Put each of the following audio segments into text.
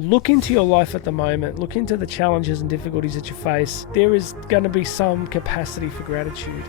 look into your life at the moment, look into the challenges and difficulties that you face. There is going to be some capacity for gratitude.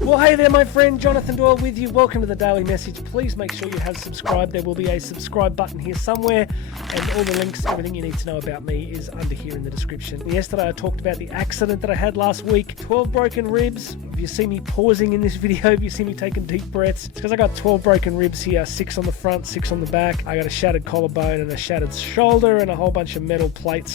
Well, hey there, my friend. Jonathan Doyle with you. Welcome to the Daily Message. Please make sure you have subscribed. There will be a subscribe button here somewhere, and all the links, everything you need to know about me is under here in the description. Yesterday, I talked about the accident that I had last week. 12 broken ribs. If you see me pausing in this video, if you see me taking deep breaths, it's because I got 12 broken ribs here, 6 on the front, 6 on the back. I got a shattered collarbone and a shattered shoulder and a whole bunch of metal plates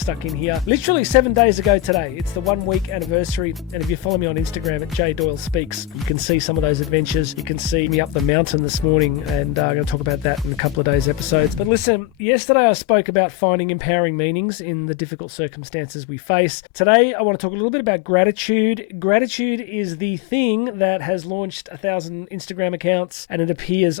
stuck in here. Literally 7 days ago today. It's the 1 week anniversary, and if you follow me on Instagram at Doyle Speaks, you can see some of those adventures. You can see me up the mountain this morning, and I'm going to talk about that in a couple of days' episodes. But listen, yesterday I spoke about finding empowering meanings in the difficult circumstances we face. Today I want to talk a little bit about gratitude. Gratitude is the thing that has launched 1,000 Instagram accounts, and it appears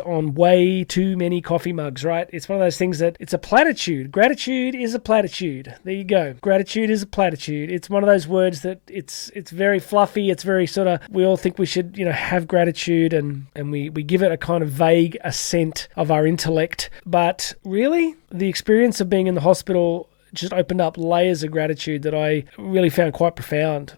on way too many coffee mugs, right? It's one of those things that it's a platitude. Gratitude is a platitude. There you go. Gratitude is a platitude. It's one of those words that it's very fluffy. It's very sort of, we all think we should, have gratitude, and we give it a kind of vague assent of our intellect. But really, the experience of being in the hospital just opened up layers of gratitude that I really found quite profound.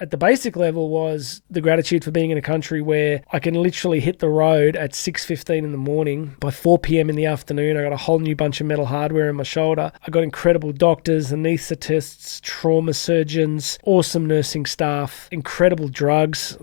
At the basic level was the gratitude for being in a country where I can literally hit the road at 6:15 in the morning. By 4 p.m. in the afternoon, I got a whole new bunch of metal hardware in my shoulder. I got incredible doctors, anaesthetists, trauma surgeons, awesome nursing staff, incredible drugs.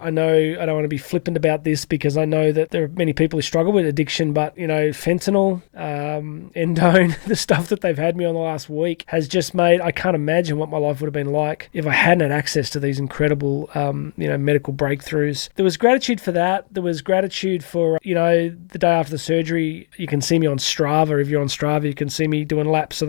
I know I don't want to be flippant about this because I know that there are many people who struggle with addiction, but, fentanyl, endone, the stuff that they've had me on the last week has just made, I can't imagine what my life would have been like if I hadn't had access to these incredible, medical breakthroughs. There was gratitude for that. There was gratitude for, the day after the surgery, you can see me on Strava. If you're on Strava, you can see me doing laps of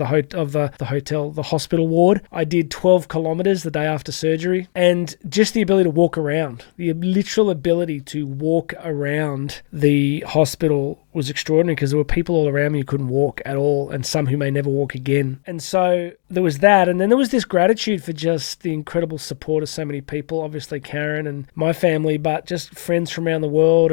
the hospital ward. I did 12 kilometers the day after surgery, and just the ability to walk around. The literal ability to walk around the hospital was extraordinary because there were people all around me who couldn't walk at all, and some who may never walk again. And so there was that. And then there was this gratitude for just the incredible support of so many people, obviously Karen and my family, but just friends from around the world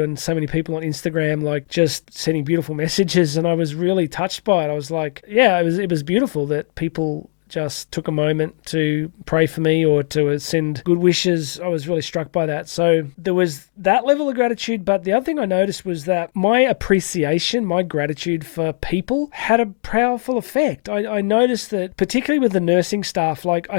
and so many people on Instagram, just sending beautiful messages. And I was really touched by it. I was like, yeah, it was beautiful that people just took a moment to pray for me or to send good wishes. I was really struck by that. So there was that level of gratitude. But the other thing I noticed was that my appreciation, my gratitude for people had a powerful effect. I noticed that particularly with the nursing staff, I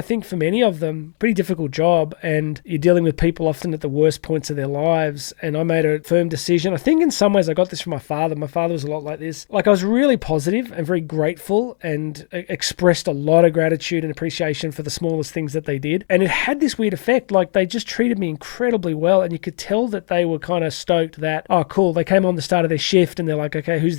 think for many of them, pretty difficult job, and you're dealing with people often at the worst points of their lives. And I made a firm decision. I think in some ways I got this from my father. My father was a lot like this. I was really positive and very grateful and expressed a lot of gratitude and appreciation for the smallest things that they did. And it had this weird effect. They just treated me incredibly well. And you could tell that they were kind of stoked that, oh, cool. They came on the start of their shift and they're like, okay, who's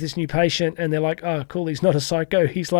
this new patient? And they're like, oh, cool. He's not a psycho. He's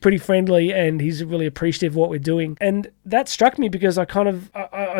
pretty friendly and he's really appreciative of what we're doing. And that struck me because I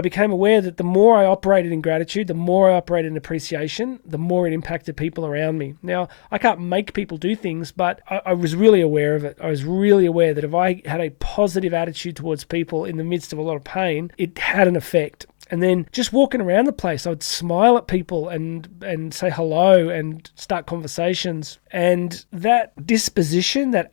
became aware that the more I operated in gratitude, the more I operated in appreciation, the more it impacted people around me. Now, I can't make people do things, but I was really aware of it. I was really aware that if I had a positive attitude towards people in the midst of a lot of pain, it had an effect. And then just walking around the place, I would smile at people and say hello and start conversations. And that disposition, that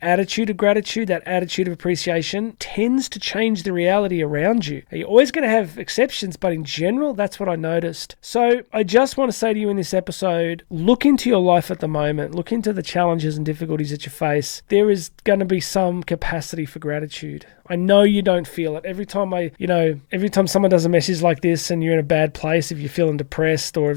attitude of gratitude, that attitude of appreciation tends to change the reality around you. You're always going to have exceptions, but in general, that's what I noticed. So I just want to say to you in this episode, look into your life at the moment, look into the challenges and difficulties that you face. There is going to be some capacity for gratitude. I know you don't feel it. Every time someone does a message like this and you're in a bad place, if you're feeling depressed or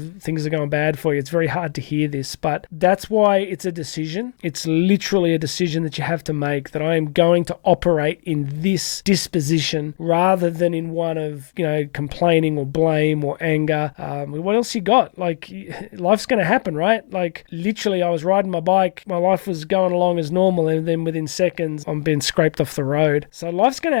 things are going bad for you, it's very hard to hear this. But that's why it's a decision. It's literally a decision that you have to make, that I am going to operate in this disposition rather than in one of, complaining or blame or anger. What else you got? Life's going to happen, right? Literally, I was riding my bike. My life was going along as normal. And then within seconds, I'm being scraped off the road. So life's going to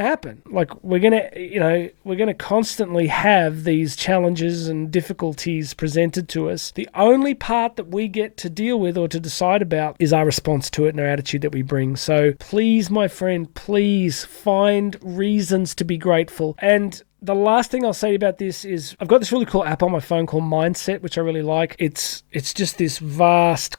happen. We're going to constantly have these challenges and difficulties presented to us. The only part that we get to deal with or to decide about is our response to it and our attitude that we bring. So please, my friend, please find reasons to be grateful. And the last thing I'll say about this is I've got this really cool app on my phone called Mindset, which I really like. It's just this vast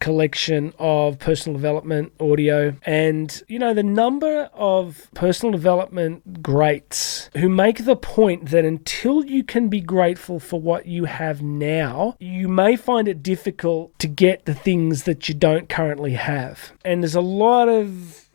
collection of personal development audio. And, the number of personal development greats who make the point that until you can be grateful for what you have now, you may find it difficult to get the things that you don't currently have. And there's a lot of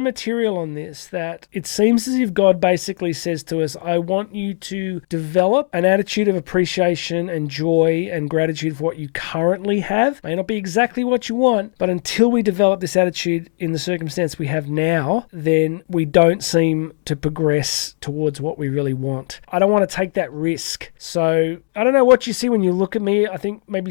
material on this that it seems as if God basically says to us, I want you to develop an attitude of appreciation and joy and gratitude for what you currently have. May not be exactly what you want, but until we develop this attitude in the circumstance we have now, then we don't seem to progress towards what we really want. I don't want to take that risk. So I don't know what you see when you look at me. I think maybe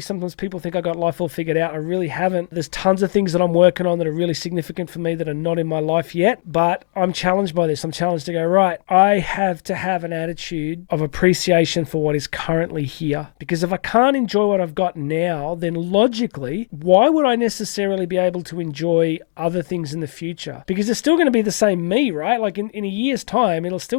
sometimes people think I got life all figured out. I really haven't. There's tons of things that I'm working on that are really significant for me that are not in my life yet, but I'm challenged by this. I'm challenged to go, right, I have to have an attitude of appreciation for what is currently here. Because if I can't enjoy what I've got now, then logically, why would I necessarily be able to enjoy other things in the future? Because it's still going to be the same me, right? Like in a year's time, it'll still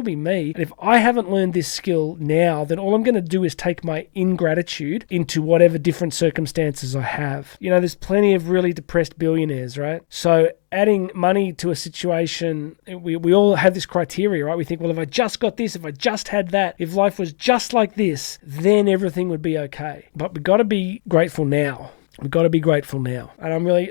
be me. And if I haven't learned this skill now, then all I'm going to do is take my ingratitude into whatever different circumstances I have. There's plenty of really depressed billionaires, right? So adding money to a situation, we all have this criteria, right? We think, well, if I just got this, if I just had that, if life was just like this, then everything would be okay. But we've got to be grateful now. We've got to be grateful now. And I'm really,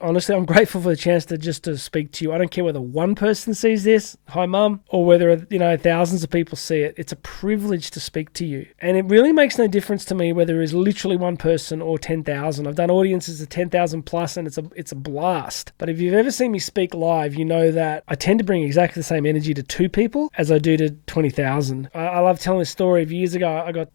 honestly, I'm grateful for the chance to speak to you. I don't care whether one person sees this, hi mum, or whether, thousands of people see it. It's a privilege to speak to you. And it really makes no difference to me whether it's literally one person or 10,000. I've done audiences of 10,000 plus and it's a blast. But if you've ever seen me speak live, you know that I tend to bring exactly the same energy to 2 people as I do to 20,000. I love telling this story. Years ago, I got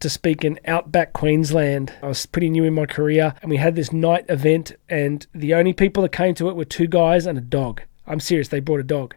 to speak in outback Queensland. I was pretty new in my career and we had this night event and the only people that came to it were 2 guys and a dog. I'm serious, they brought a dog.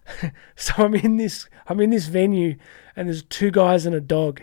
So I'm in this venue and there's 2 guys and a dog.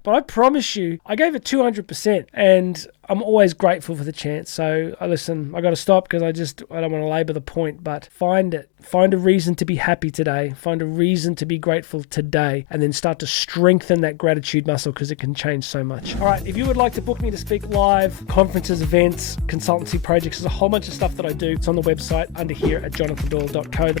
But I promise you, I gave it 200% and I'm always grateful for the chance. So I got to stop because I don't want to labor the point, but find a reason to be happy today, find a reason to be grateful today, and then start to strengthen that gratitude muscle because it can change so much. All right, if you would like to book me to speak live, conferences, events, consultancy projects, there's a whole bunch of stuff that I do. It's on the website under here at jonathandoyle.co. The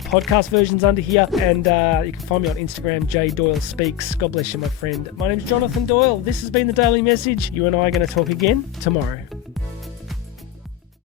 podcast version's under here, and you can find me on Instagram, jdoylespeaks. God bless you, my friend. My name's Jonathan Doyle. This has been the Daily Message. You and I are going to talk again tomorrow.